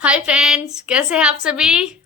Hi friends, कैसे हैं आप सभी।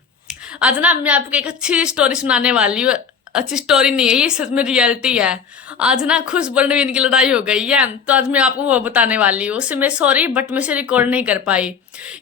आज ना मैं आपको एक अच्छी स्टोरी सुनाने वाली हूँ। अच्छी स्टोरी नहीं है, ये सच में रियलिटी है। आज ना खुशबू और नवीन की लड़ाई हो गई है, तो आज मैं आपको वो बताने वाली हूँ। उससे मैं सॉरी, बट मैं से रिकॉर्ड नहीं कर पाई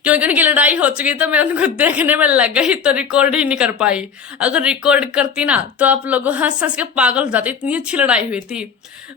क्योंकि उनकी लड़ाई हो चुकी, तो मैं उनको देखने में लग गई तो रिकॉर्ड ही नहीं कर पाई। अगर रिकॉर्ड करती ना तो आप लोग हंस हंस के पागल हो जाते। इतनी अच्छी लड़ाई हुई थी।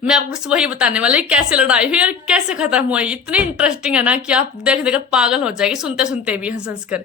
मैं आपको बस वही बताने वाली कैसे लड़ाई हुई और कैसे खत्म हुई। इतनी इंटरेस्टिंग है ना कि आप देख देख पागल हो जाएगी, सुनते सुनते भी हंस हंस कर।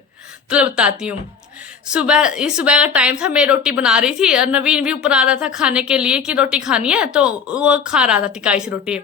तो मैं बताती हूँ। सुबह का टाइम था, मैं रोटी बना रही थी और नवीन भी ऊपर आ रहा था खाने के लिए कि रोटी खानी है, तो वो खा रहा था टिकाई से रोटी।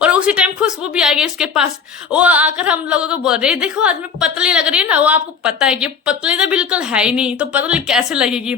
और उसी टाइम खुशबू भी आ गई उसके पास। वो आकर हम लोगों को बोल रही, देखो आज मैं पतली लग रही है ना। वो आपको पता है कि पतली तो बिल्कुल है ही नहीं, तो पतली कैसे लगेगी।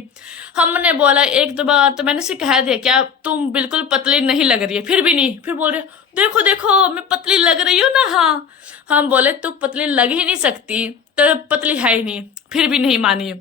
हमने बोला एक दो बार, तो मैंने उसे कह दिया क्या तुम बिल्कुल पतली नहीं लग रही है, फिर भी नहीं। फिर बोल रहे देखो देखो मैं पतली लग रही हूँ ना। हाँ, हम बोले तू पतली लग ही नहीं सकती, तो पतली है ही नहीं, फिर भी नहीं मानी।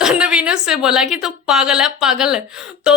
तो नवीन ने उससे बोला कि तू पागल है पागल है। तो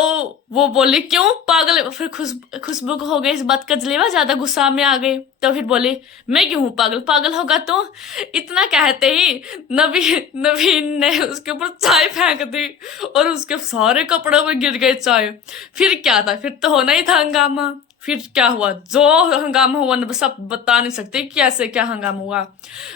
वो बोली क्यों पागल है। फिर खुशबू को हो गई इस बात का जलेवा, ज्यादा गुस्सा में आ गई। तो फिर बोली मैं क्यों हूं पागल, पागल होगा तो। इतना कहते ही नवीन नवीन ने उसके ऊपर चाय फेंक दी और उसके सारे कपड़ों में गिर गई चाय। फिर क्या था, फिर तो होना ही था हंगामा। फिर क्या हुआ, जो हंगामा हुआ ना, सब बता नहीं सकते कैसे क्या हंगामा हुआ।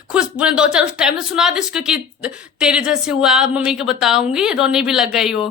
खुशबू ने दो चार उस टाइम में सुना दी उसको कि तेरे जैसे हुआ, मम्मी को बताऊंगी, रोने भी लग गई वो।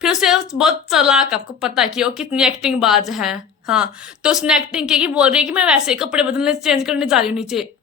फिर उसे बहुत चालाक, आपको पता है कि वो कितनी एक्टिंग बाज है। हाँ, तो उसने एक्टिंग की कि बोल रही है कि मैं वैसे ही कपड़े बदलने चेंज करने जा रही हूँ नीचे।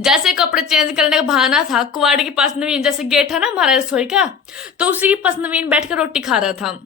जैसे कपड़े चेंज करने का बहाना था, कुवाड़ी के पास नवीन, जैसे गेट है ना हमारा रसोई का, तो उसी के पास नवीन बैठ कर रोटी खा रहा था।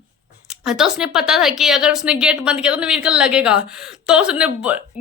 तो उसने पता था कि अगर उसने गेट बंद किया तो नवीन को लगेगा। तो उसने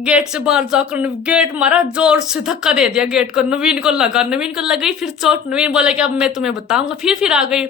गेट से बाहर जाकर गेट मारा, जोर से धक्का दे दिया गेट को। नवीन को लगा, नवीन को लग गई फिर चोट। नवीन बोला कि अब मैं तुम्हें बताऊंगा। फिर आ गई।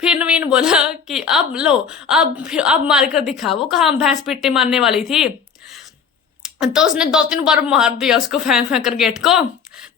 फिर नवीन बोला कि अब लो, अब मार कर दिखा। वो कहाँ भैंस पिट्टी मारने वाली थी। तो उसने दो तीन बार मार दिया उसको, फेंक फेंक कर गेट को।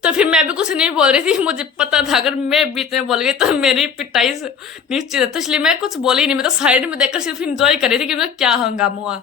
तो फिर मैं भी कुछ नहीं बोल रही थी, मुझे पता था अगर मैं बीच में बोल गई तो मेरी पिटाई निश्चित है। तो इसलिए मैं कुछ बोली नहीं, मैं तो साइड में देखकर सिर्फ इंजॉय कर रही थी कि उनका क्या हंगामा हुआ।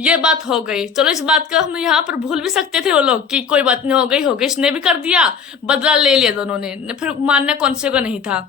ये बात हो गई, चलो इस बात को हम यहाँ पर भूल भी सकते थे वो लोग कि कोई बात नहीं, हो गई, इसने भी कर दिया, बदला ले लिया दोनों ने। फिर मानना कौन से को नहीं था।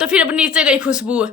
तो फिर अब नीचे गई खुशबू।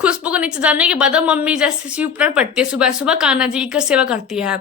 खुशबू को नीचे जाने के बाद अब मम्मी जैसे शिवपुराण पढ़ती है, सुबह सुबह कान्हा जी की सेवा करती है।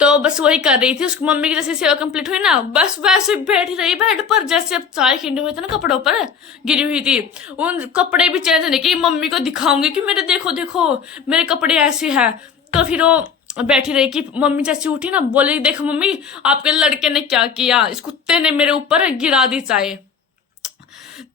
तो बस वही कर रही थी। उसकी मम्मी की जैसे सेवा कंप्लीट हुई ना, बस वैसे बैठी रही बेड पर, जैसे अब चाय खिंडे हुए थे ना कपड़ों पर गिरी हुई थी। उन कपड़े भी चेंज नहीं की, मम्मी को दिखाऊंगी कि मेरे देखो देखो मेरे कपड़े ऐसे है। तो फिर वो बैठी रही कि मम्मी जैसे उठी ना, बोली देखो मम्मी आपके लड़के ने क्या किया, इस कुत्ते ने मेरे ऊपर गिरा दी चाय।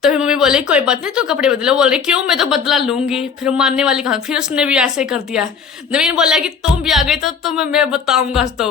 तो फिर मम्मी बोली कोई बात नहीं, तो कपड़े बदलो। बोल रही क्यों, मैं तो बदला लूंगी। फिर मानने वाली कहा, फिर उसने भी ऐसे कर दिया। नवीन बोला कि तुम भी आ गई तो तुम्हें मैं बताऊंगा। तो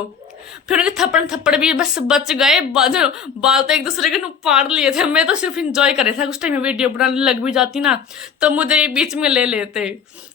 फिर उनके थप्पड़ थप्पड़ भी बस बच गए। बाल तो एक दूसरे के फाड़ लिए थे। मैं तो सिर्फ इंजॉय कर रहा था। उस टाइम में वीडियो बनाने लग भी जाती ना तो मुझे बीच में ले लेते,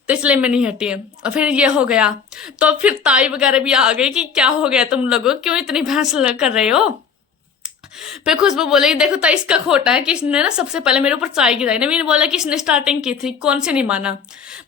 तो इसलिए मैं नहीं हटी। और फिर ये हो गया। तो फिर ताई वगैरह भी आ गई कि क्या हो गया तुम लोगों, क्यों इतनी भैंस कर रहे हो। फिर खुशबू बोले देखो तो इसका खोटा है कि इसने ना सबसे पहले मेरे ऊपर चाय गिराई। नवीन बोला कि इसने स्टार्टिंग की थी, कौन से नहीं माना।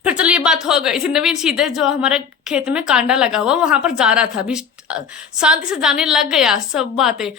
फिर चलो ये बात हो गई थी। नवीन सीधे जो हमारे खेत में कांडा लगा हुआ वहां पर जा रहा था, भी शांति से जाने लग गया सब बातें।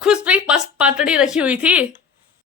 खुशबू के पास पाटड़ी रखी हुई थी।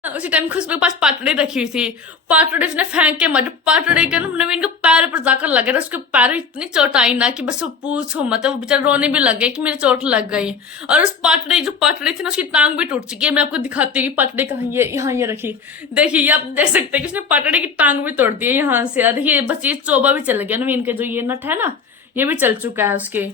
उसी टाइम खुशबू के पास पाटड़ी रखी हुई थी। पाटड़ी उसने फेंक के मारी। पाटड़ी के ना नवीन के पैर पर जाकर लगे। उसके पैर इतनी चोट आई ना कि बस वो पूछो मत। वो बेचारा रोने भी लग गया कि मेरी चोट लग गई। और उस पाटड़ी जो पाटड़ी थी ना, उसकी टांग भी टूट चुकी है। मैं आपको दिखाती हूँ कि पाटड़ी कहाँ, ये यहाँ ये रखी। देखिए, ये आप देख सकते हैं कि उसने पाटड़ी की टांग भी तोड़ दी है यहाँ से। और ये बस ये चोबा भी चल गया नवीन के, जो ये नट है ना ये भी चल चुका है उसके।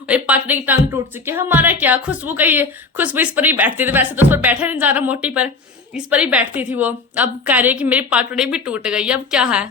और ये पाटड़ी की टांग टूट चुकी है। हमारा क्या, खुशबू का ये, खुशबू इस पर ही बैठती थी। वैसे तो उस पर बैठा नहीं जा रहा मोटी पर, इस पर ही बैठती थी वो। अब कह रही है कि मेरी पाटड़ी भी टूट गई, अब क्या है।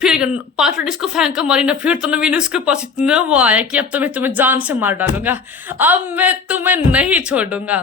फिर पाटड़ी इसको फेंक कर मारी ना। फिर तो नवीन उसके पास इतना वो आया कि अब तो मैं तुम्हें जान से मार डालूंगा, अब मैं तुम्हें नहीं छोड़ूंगा।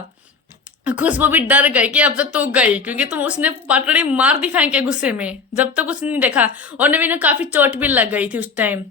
खुशबू भी डर गई कि अब तो तू गई, क्योंकि तुम उसने पाटड़ी मार दी फेंक के गुस्से में, जब तक कुछ नहीं देखा। और नवीन को काफी चोट भी लग गई थी उस टाइम।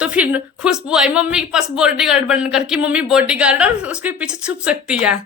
तो फिर खुशबू आई मम्मी के पास बॉडीगार्ड बनकर कि मम्मी बॉडीगार्ड और उसके पीछे छुप सकती है।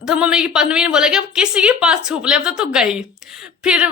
तो मम्मी के पास नवीन बोला कि अब किसी के पास छुप ले, अब तो गई। फिर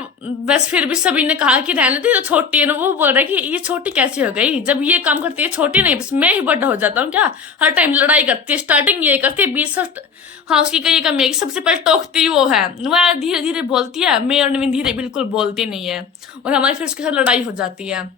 बस फिर भी सभी ने कहा कि रहने दे, तो छोटी है ना। वो बोल रहा है कि ये छोटी कैसे हो गई, जब ये काम करती है छोटी नहीं, बस मैं ही बड़ा हो जाता हूँ क्या। हर टाइम लड़ाई करती है, स्टार्टिंग ये करती है, बीच। हाँ, उसकी कई कमी है कि सबसे पहले टोकती वो है, वह धीरे धीरे बोलती है। मैं और नवीन धीरे बिल्कुल बोलती नहीं है, और हमारी फिर उसके साथ लड़ाई हो जाती है।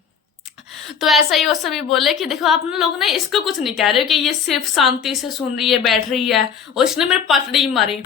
तो ऐसा ही वो सभी बोले कि देखो आप लोग ना इसको कुछ नहीं कह रहे हो कि ये सिर्फ शांति से सुन रही है, बैठ रही है, और इसने मेरे पटड़ी मारी।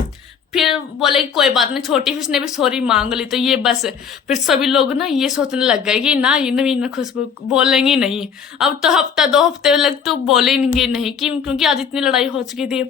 फिर बोले कि कोई बात नहीं, छोटी फिश ने भी सॉरी मांग ली, तो ये बस। फिर सभी लोग ना ये सोचने लग गए कि ना ये नवीन खुशबू बोलेंगी नहीं। अब तो हफ्ता 2 हफ्ते लग तो बोलेंगे नहीं, क्योंकि आज इतनी लड़ाई हो चुकी थी।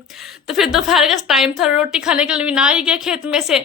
तो फिर दोपहर का टाइम था, रोटी खाने के लिए नवीन आ ही गया खेत में से।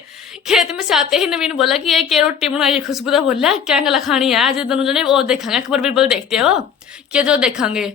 खेत में से आते ही नवीन बोला कि ये क्या रोटी बनाई है। खुशबू तो बोला क्या गला खानी है आज, दोनों जने वो देखेंगे, अकबर बिरबल देखते हो क्या जो देखेंगे।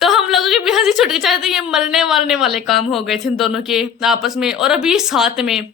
तो हम लोगों की भी हंसी छुट गई, चाहे तो ये मरने मारने वाले काम हो गए थे इन दोनों के आपस में, और अभी साथ में।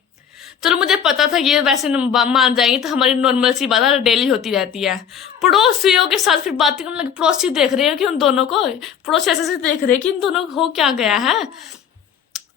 चलो मुझे पता था ये वैसे मान जाएंगे, तो हमारी नॉर्मल सी बात डेली होती रहती है। पड़ोसियों के साथ फिर बातें करने लगे। पड़ोसी देख रहे हो कि उन दोनों को, पड़ोसी ऐसे देख रहे हैं कि इन दोनों को हो क्या गया है,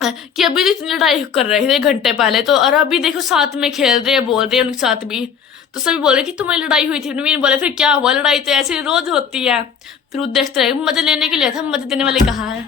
कि अभी तो इतनी लड़ाई कर रहे थे घंटे पहले तो, और अभी देखो साथ में खेल रहे हैं, बोल रहे हैं उनके साथ भी। तो सभी बोल रहे कि तुम्हारी लड़ाई हुई थी। नवीन बोले फिर क्या हुआ, लड़ाई तो ऐसे रोज होती है। फिर वो देखते रहे, मजे लेने के लिए था, मजे देने वाले कहाँ है।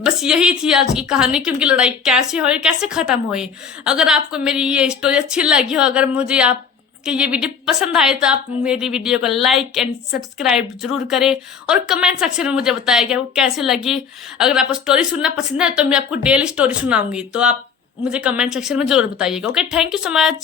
बस यही थी आज की कहानी कि उनकी लड़ाई कैसे हुई, कैसे खत्म हुई। अगर आपको मेरी ये स्टोरी अच्छी लगी हो, अगर मुझे आप कि ये वीडियो पसंद आए, तो आप मेरी वीडियो को लाइक एंड सब्सक्राइब जरूर करें, और कमेंट सेक्शन में मुझे बताएं कि आपको कैसे लगी। अगर आपको स्टोरी सुनना पसंद है तो मैं आपको डेली स्टोरी सुनाऊंगी, तो आप मुझे कमेंट सेक्शन में जरूर बताइएगा। Okay, thank you so much.